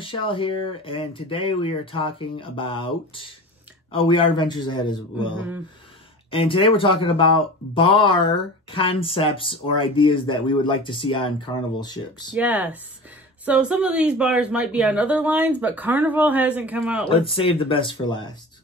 Michelle here, and today we are talking about... Oh, we are Adventures Ahead as well. Mm-hmm. And today we're talking about bar concepts or ideas that we would like to see on Carnival ships. Yes. So some of these bars might be on other lines, but Carnival hasn't come out with... Let's save the best for last.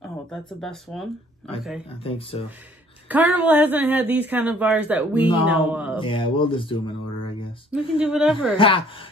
Oh, that's the best one? Okay. I think so. Carnival hasn't had these kind of bars that we know of. Yeah, we'll just do them in order, I guess. We can do whatever.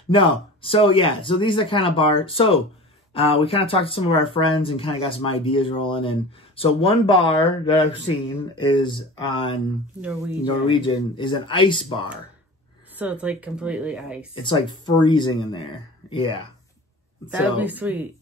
No. So, yeah. So, these are kind of bars. So, we kind of talked to some of our friends and kind of got some ideas rolling. And so, one bar that I've seen is on Norwegian is an ice bar. So, it's like completely ice. It's like freezing in there. Yeah. That would be sweet.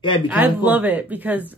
Yeah, it'd be kind of cool. I'd love it because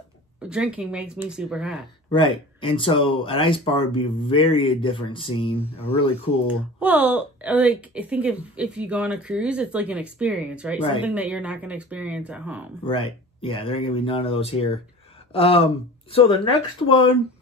drinking makes me super hot. Right. And so an ice bar would be a very different scene. A really cool. Well, like, I think if you go on a cruise, it's like an experience, right? Right. Something that you're not going to experience at home. Right. Yeah, there ain't going to be none of those here. So the next one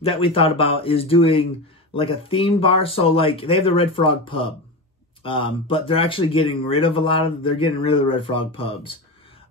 that we thought about is doing like a theme bar. So like they have the Red Frog pub. But they're actually getting rid of they're getting rid of the Red Frog pubs.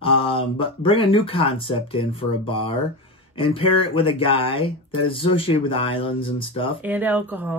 But bring a new concept in for a bar. And pair it with a guy that is associated with islands and stuff. And alcohol.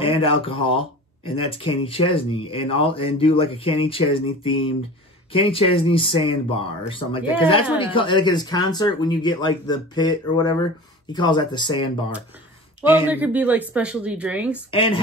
And that's Kenny Chesney. And do like a Kenny Chesney themed, Kenny Chesney sandbar or something like that. Because that's what he calls, like his concert, when you get like the pit or whatever, he calls that the sandbar. Well, and there could be like specialty drinks. And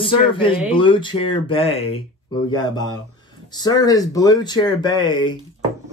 serve his Blue Chair Bay. Well, we got a bottle. Serve his Blue Chair Bay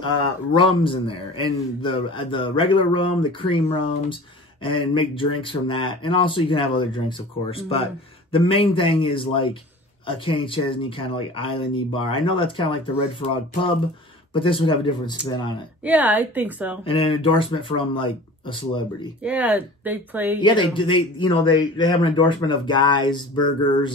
rums in there, and the regular rum, the cream rums, and make drinks from that. And also you can have other drinks, of course. Mm-hmm. But the main thing is like a Kenny Chesney kind of like islandy bar. I know that's kind of like the Red Frog pub, but this would have a different spin on it. Yeah, I think so. And an endorsement from like a celebrity. Yeah, they play. Yeah, they do. They have an endorsement of Guy's Burgers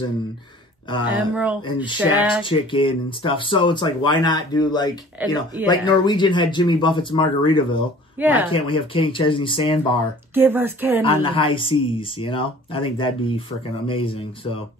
and Emerald and Shaq's Chicken and stuff. So it's like, why not do like, like Norwegian had Jimmy Buffett's Margaritaville. Yeah. Why can't we have Kenny Chesney Sandbar? Give us Kenny. On the high seas, I think that'd be freaking amazing. So,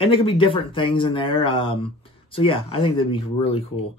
and there could be different things in there. So yeah, I think that'd be really cool.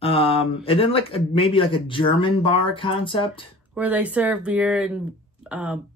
And then like maybe like a German bar concept. Where they serve beer in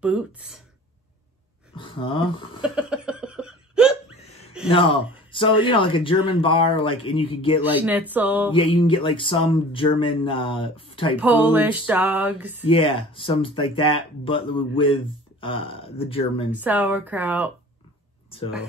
boots. Huh? No. So, like a German bar, like, and you could get like... Schnitzel. Yeah, you can get like some German type Polish foods. dogs. Yeah, some like that, but with the German... Sauerkraut. So...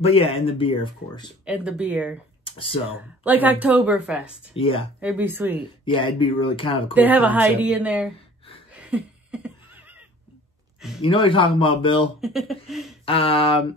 But yeah, and the beer, of course. And the beer. So... Like Oktoberfest. Yeah. It'd be sweet. Yeah, it'd be really kind of a cool They have concept. a Heidi in there. You know what you're talking about, Bill. And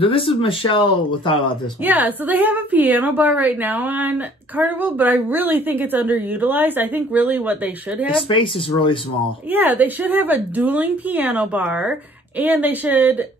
this is Michelle who thought about this one. Yeah, so they have a piano bar right now on Carnival, but I really think it's underutilized. I think really what they should have... The space is really small. Yeah, they should have a dueling piano bar, and they should...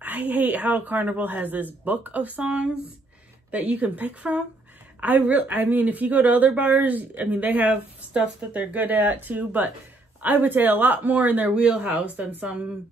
I hate how Carnival has this book of songs that you can pick from. I mean, if you go to other bars, I mean, they have stuff that they're good at too, but I would say a lot more in their wheelhouse than some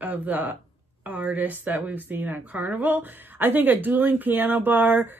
of the artists that we've seen on Carnival. I think a dueling piano bar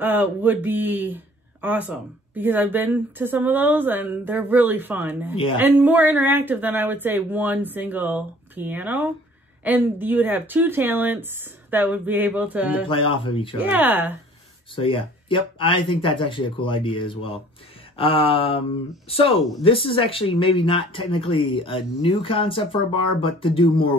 would be awesome because I've been to some of those and they're really fun. Yeah. And more interactive than I would say one single piano. And you would have two talents that would be able to play off of each other. Yeah. So yeah. Yep. I think that's actually a cool idea as well. So this is actually maybe not technically a new concept for a bar, but to do more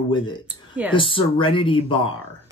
with it. Yeah. The Serenity Bar.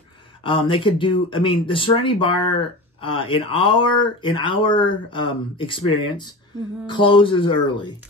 They could do, I mean, the Serenity Bar, in our experience, closes early.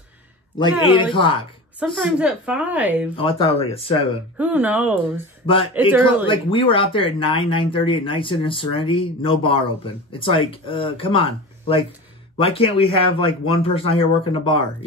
Like 8 o'clock. Sometimes at 5. Oh, I thought it was like at 7. Who knows? But it's early. Like we were out there at 9:30 at night sitting in Serenity, no bar open. It's like, come on. Like, why can't we have like one person out here working the bar,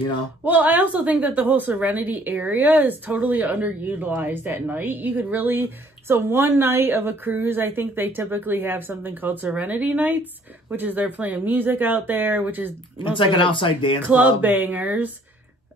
Well, I also think that the whole Serenity area is totally underutilized at night. You could really... So one night of a cruise, I think they typically have something called Serenity Nights, which is they're playing music out there, which is... It's like an outside dance club bangers.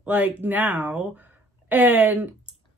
Like now, and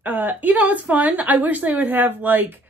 it's fun. I wish they would have like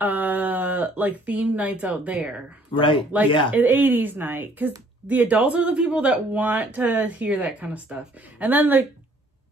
themed nights out there, right? Like yeah. an 80s night, because the adults are the people that want to hear that kind of stuff. And then the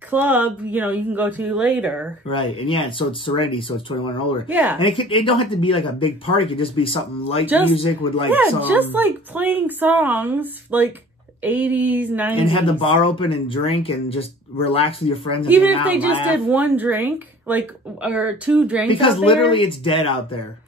club, you know, you can go to later. Right. And yeah, so it's Serenity, so it's 21 and older. Yeah. And it don't have to be like a big party. It could just be something light music with like just like playing songs like 80s, 90s. And have the bar open and drink and just relax with your friends. And even if they just did one drink, like, or two drinks. Because literally it's dead out there.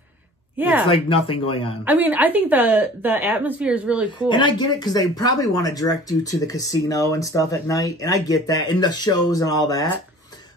Yeah. It's like nothing going on. I mean, I think the atmosphere is really cool. And I get it because they probably want to direct you to the casino and stuff at night. And I get that. And the shows and all that.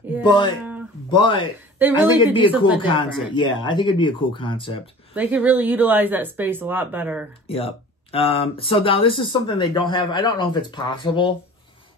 Yeah. But they really I think it'd be a cool different. concept. Yeah, I think it'd be a cool concept. They could really utilize that space a lot better. Yep. So now this is something they don't have. I don't know if it's possible,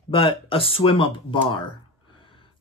but a swim-up bar.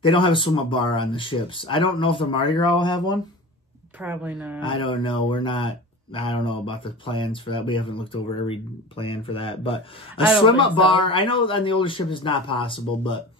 They don't have a swim-up bar on the ships. I don't know if the Mardi Gras will have one. Probably not. I don't know. We're not. I don't know about the plans for that. We haven't looked over every plan for that. But a swim-up bar, I know on the older ships it's not possible, but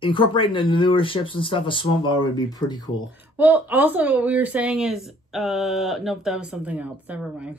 incorporating the newer ships and stuff, a swim-up bar would be pretty cool. Well, also what we were saying is, nope, that was something else. Never mind.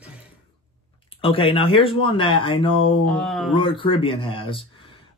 Okay, now here's one that I know Royal Caribbean has,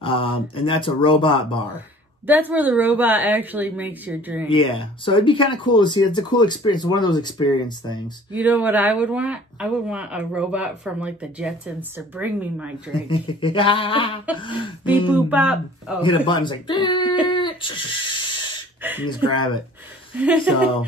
and that's a robot bar. That's where the robot actually makes your drink. Yeah, so it'd be kind of cool to see. It's a cool experience. One of those experience things. You know what I would want? I would want a robot from like the Jetsons to bring me my drink. Beep boop bop. Oh. Hit a button, it's like, you just grab it. So,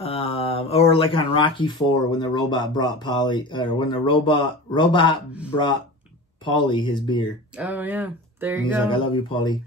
or like on Rocky IV when the robot brought Polly, or when the robot brought Polly his beer. Oh yeah, there you go. He's like, I love you, Polly.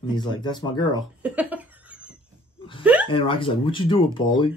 And he's like, that's my girl. And Rocky's like, what you doing, Polly?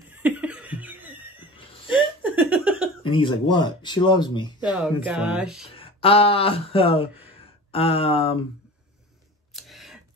And he's like, what? She loves me. Oh, it's gosh. The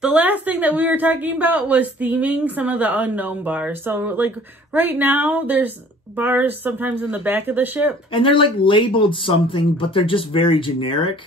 last thing that we were talking about was theming some of the unknown bars. So, like, right now, there's bars sometimes in the back of the ship. And they're, like, labeled something, but they're just very generic.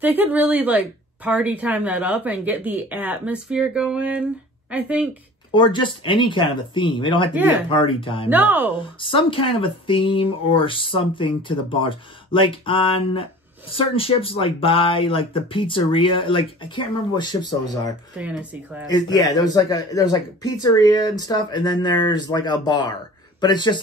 They could really, like, party time that up and get the atmosphere going, I think. Or just any kind of a theme. They don't have to be a party time. No. Some kind of a theme or something to the bars. Like on certain ships, like by like the pizzeria, like I can't remember what ships those are. Fantasy class. Yeah, there's like a pizzeria and stuff, and then there's like a bar. But it's just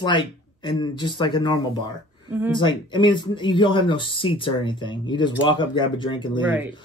like a normal bar. Mm-hmm. It's like, I mean, you don't have no seats or anything. You just walk up, grab a drink, and leave. Right.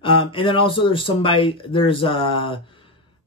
And then also there's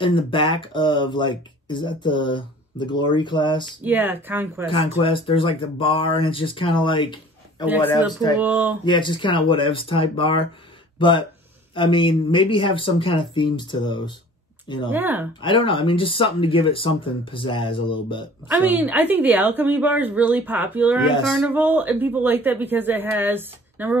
in the back of like, is that the Glory class? Yeah, Conquest. Conquest. There's like the bar, and it's just kind of like a whatevs type. Yeah, it's just kind of whatevs type bar. But I mean, maybe have some kind of themes to those. You know? Yeah. I don't know. I mean, just something to give it something pizzazz a little bit. So. I mean, I think the Alchemy bar is really popular on Carnival, and people like that because it has, number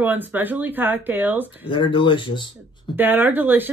one, specialty cocktails. That are delicious.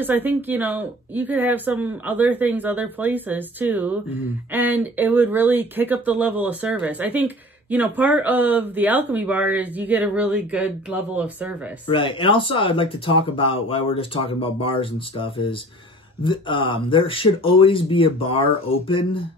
I think, you know, you could have some other things other places too, and it would really kick up the level of service. I think, you know, part of the Alchemy bar is you get a really good level of service. Right. And also I'd like to talk about, while we're just talking about bars and stuff, is there should always be a bar open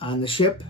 on the ship.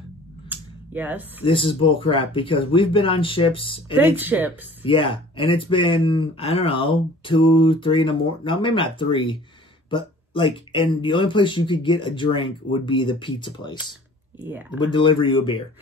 Yes. This is bullcrap because we've been on ships. Big ships. Yeah. And it's been, I don't know, 2, 3 in the morning. No, maybe not 3. But like, and the only place you could get a drink would be the pizza place. Yeah. It would deliver you a beer.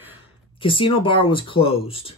Casino bar was closed.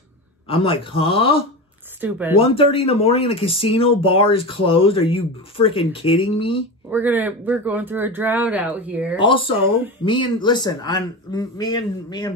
I'm like, huh? Stupid. 1:30 in the morning and the casino bar is closed. Are you freaking kidding me? We're going through a drought out here. Also, me and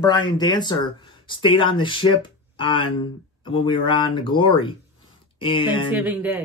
Brian Dancer stayed on the ship when we were on the Glory. And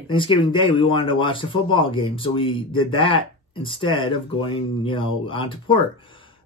Thanksgiving Day, we wanted to watch the football game, so we did that instead of going, you know, onto port.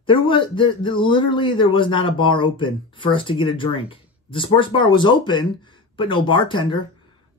Literally there was not a bar open for us to get a drink. The sports bar was open, but no bartender.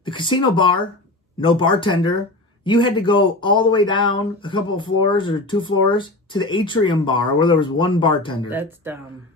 The casino bar, no bartender. You had to go all the way down a couple of floors or 2 floors to the atrium bar where there was one bartender. That's dumb.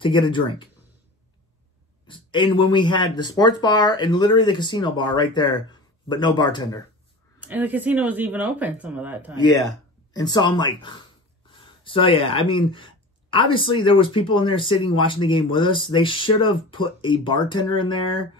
To get a drink. And when we had the sports bar and literally the casino bar right there, but no bartender. And the casino was even open some of that time. Yeah. And so I'm like, yeah, I mean, obviously there was people in there sitting watching the game with us. They should have put a bartender in there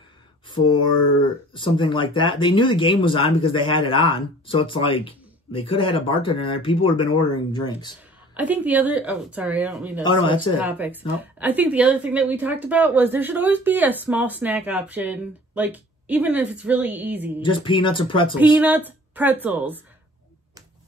for something like that. They knew the game was on because they had it on. So it's like they could have had a bartender in there. People would have been ordering drinks. I think the other... Oh, sorry. I don't mean to that's topics. Nope. I think the other thing that we talked about was there should always be a small snack option. Like, even if it's really easy. Just peanuts or pretzels. Peanuts, pretzels.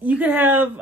You could have,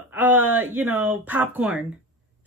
popcorn.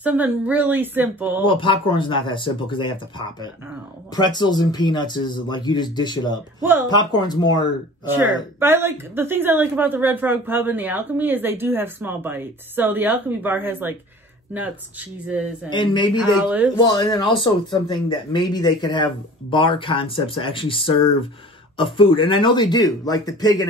Something really simple. Well, popcorn's not that simple because they have to pop it. Oh. Pretzels and peanuts is like you just dish it up. Well, popcorn's more... sure. But the things I like about the Red Frog Pub and the Alchemy is they do have small bites. So the Alchemy bar has like nuts, cheeses, and maybe olives. And then also something that maybe they could have bar concepts that actually serve a food. And I know they do. Like the Pig and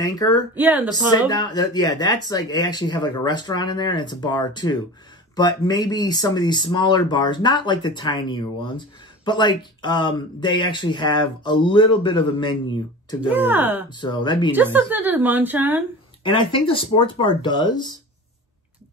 Anchor. Yeah, and the pub. Sit down, that's like, they actually have like a restaurant in there and it's a bar too. But maybe some of these smaller bars, not like the tinier ones, but like they actually have a little bit of a menu to go. Yeah. So that'd be just nice. something to munch on. And I think the sports bar does.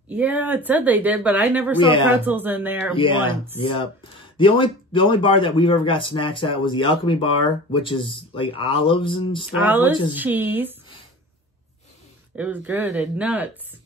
Yeah, it said they did, but I never saw pretzels in there once. Yeah. The only bar that we've ever got snacks at was the Alchemy bar, which is like olives and stuff. Olives, cheese. It was good. And nuts.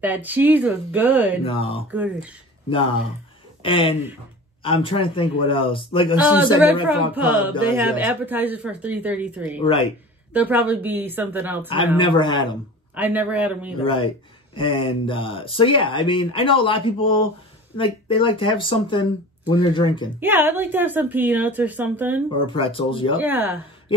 That cheese was good. No. Goodish. No. And I'm trying to think what else. Like you said, the Red Frog Pub. They have appetizers for $3.33. Right. There'll probably be something else now. I've never had them. I never had them either. Right. And so, yeah, I mean, I know a lot of people, they like to have something when they're drinking. Yeah, I'd like to have some peanuts or something. Or pretzels, yep. Yeah. Yeah,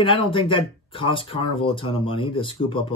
and I don't think that costs Carnival a ton of money to scoop up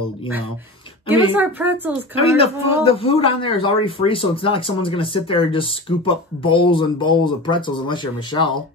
Give us our pretzels, Carnival. I mean, the food on there is already free, so it's not like someone's going to sit there and just scoop up bowls and bowls of pretzels unless you're Michelle.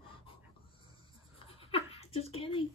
Just kidding.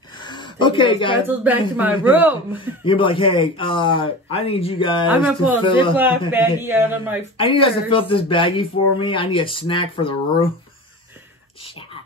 Okay, guys. Pretzels back to my room. You'll be like, hey, I need you guys I'm going to pull a Ziploc baggie out of my I need you guys to fill up this baggie for me. I need a snack for the room.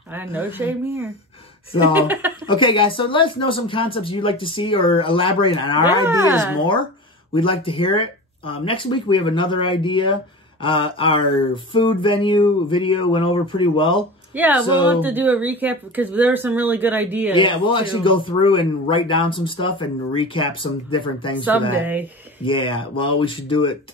I no shame here. So, okay, guys. So let us know some concepts you'd like to see or elaborate on our ideas more. We'd like to hear it. Next week, we have another idea. Our food venue video went over pretty well. Yeah, we'll have to do a recap because there are some really good ideas. Yeah, we'll actually go through and write down some stuff and recap some different things someday. For that. Yeah, well, we should do it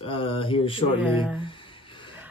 here shortly. Yeah.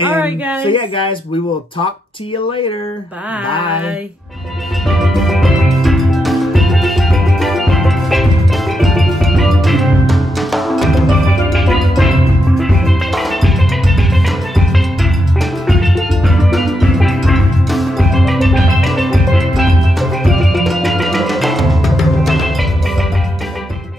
And all right, guys. So, yeah, guys, we will talk to you later. Bye. Bye.